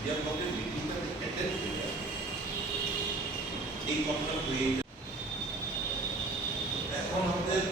এই কথাটা হয়ে এখন আমাদের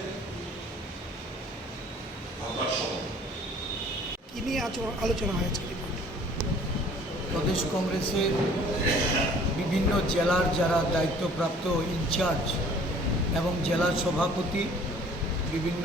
ভাববার সময়। কি নিয়ে আলোচনা হয়েছে? প্রদেশ কংগ্রেসের বিভিন্ন জেলার যারা দায়িত্বপ্রাপ্ত ইনচার্জ এবং জেলার সভাপতি, বিভিন্ন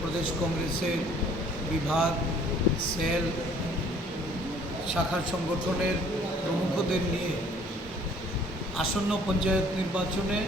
প্রদেশ কংগ্রেসের বিভাগ, সেল, শাখার সংগঠনের প্রমুখদের নিয়ে আসন্ন পঞ্চায়েত নির্বাচনে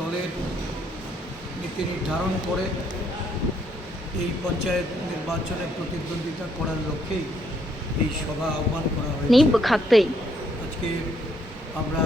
দলের নীতি নির্ধারণ করে এই পঞ্চায়েত নির্বাচনে প্রতিদ্বন্দ্বিতা করার লক্ষ্যেই এই সভা আহ্বান করা হয়েছে। আজকে আমরা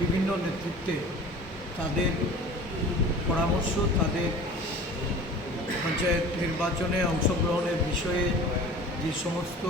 বিভিন্ন নেতৃত্বে তাদের পরামর্শ, তাদের পঞ্চায়েত নির্বাচনে অংশগ্রহণের বিষয়ে যে সমস্ত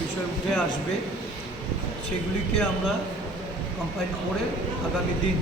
বিষয় উঠে আসবে সেগুলিকে আমরা কম্পাইল করে আগামী দিন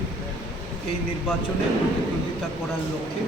এই নির্বাচনে প্রতিদ্বন্দ্বিতা করার লক্ষ্যে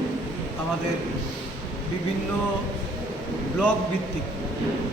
আমাদের বিভিন্ন ব্লক ভিত্তিক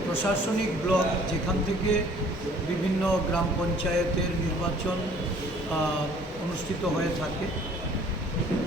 প্রশাসনিক ব্লক, যেখান থেকে বিভিন্ন গ্রাম পঞ্চায়েতের নির্বাচন অনুষ্ঠিত হয়ে থাকে।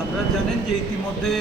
আপনারা জানেন যে ইতিমধ্যে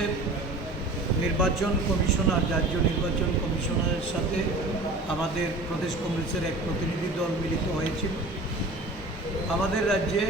নির্বাচন কমিশনার, রাজ্য নির্বাচন কমিশনারের সাথে আমাদের প্রদেশ কংগ্রেসের এক প্রতিনিধি দল মিলিত হয়েছিল। আমাদের রাজ্যে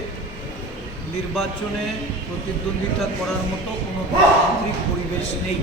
নির্বাচনে প্রতিদ্বন্দ্বিতা করার মতো কোনো গণতান্ত্রিক পরিবেশ নেই।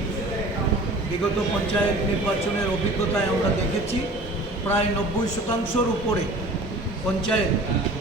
বিগত পঞ্চায়েত নির্বাচনের অভিজ্ঞতায় আমরা দেখেছি প্রায় 90% উপরে পঞ্চায়েত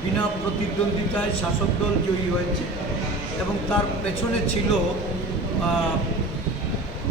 বিনা প্রতিদ্বন্দ্বিতায় শাসক দল জয়ী হয়েছে এবং তার পেছনে ছিল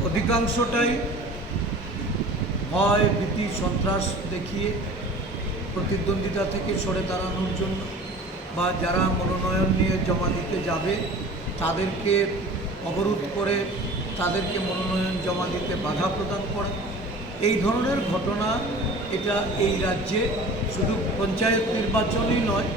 অধিকাংশটাই ভয়, ভীতি, সন্ত্রাস দেখিয়ে প্রতিদ্বন্দ্বিতা থেকে সরে দাঁড়ানোর জন্য, বা যারা মনোনয়ন নিয়ে জমা দিতে যাবে তাদেরকে অবরোধ করে তাদেরকে মনোনয়ন জমা দিতে বাধা প্রদান করা, এই ধরনের ঘটনা এটা এই রাজ্যে শুধু পঞ্চায়েত নির্বাচনই নয়,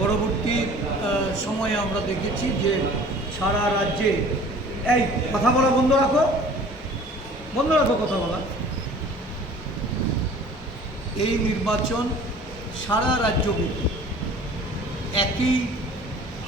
পরবর্তী সময়ে আমরা দেখেছি যে সারা রাজ্যে এই কথা বলা বন্ধ রাখো কথা বলা, এই নির্বাচন সারা রাজ্যব্যাপী একই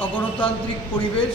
অগণতান্ত্রিক পরিবেশ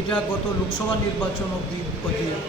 এটা গত লোকসভা নির্বাচন অবধি পর্যন্ত।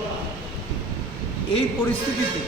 এই পরিস্থিতিতে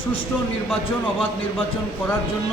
সুষ্ঠু নির্বাচন, অবাধ নির্বাচন করার জন্য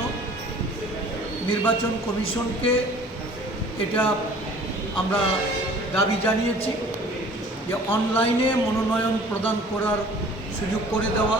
নির্বাচন কমিশনকে এটা আমরা দাবি জানিয়েছি যে অনলাইনে মনোনয়ন প্রদান করার সুযোগ করে দেওয়া,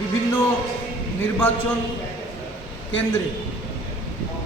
বিভিন্ন নির্বাচন কেন্দ্রে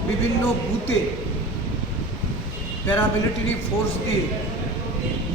বিভিন্ন বুথে প্যারামিলিটারি ফোর্স দিয়ে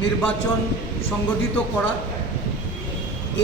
নির্বাচন সংগঠিত করা,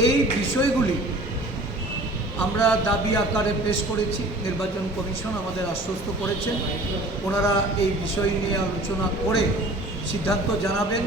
এই বিষয়গুলি আমরা দাবি আকারে পেশ করেছি। নির্বাচন কমিশন আমাদের আশ্বস্ত করেছেন ওনারা এই বিষয় নিয়ে আলোচনা করে সিদ্ধান্ত জানাবেন।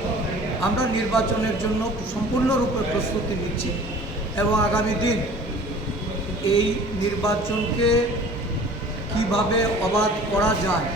আমরা নির্বাচনের জন্য সম্পূর্ণরূপে প্রস্তুতি নিচ্ছি এবং আগামী দিন এই নির্বাচনকে কিভাবে অবাধ করা যায়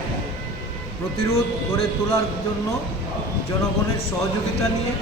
প্রতিরোধ গড়ে তোলার জন্য জনগণের সহযোগিতা নিয়ে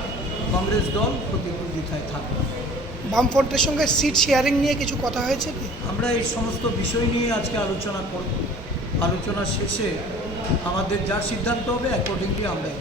কংগ্রেস দল প্রতিদ্বন্দ্বিতায় থাকবে। বামফ্রন্টের সঙ্গে সিট শেয়ারিং নিয়ে কিছু কথা হয়েছে কি? আমরা এই সমস্ত বিষয় নিয়ে আজকে আলোচনা করব। আলোচনা শেষে আমাদের যা সিদ্ধান্ত হবে অ্যাকর্ডিংলি আমরা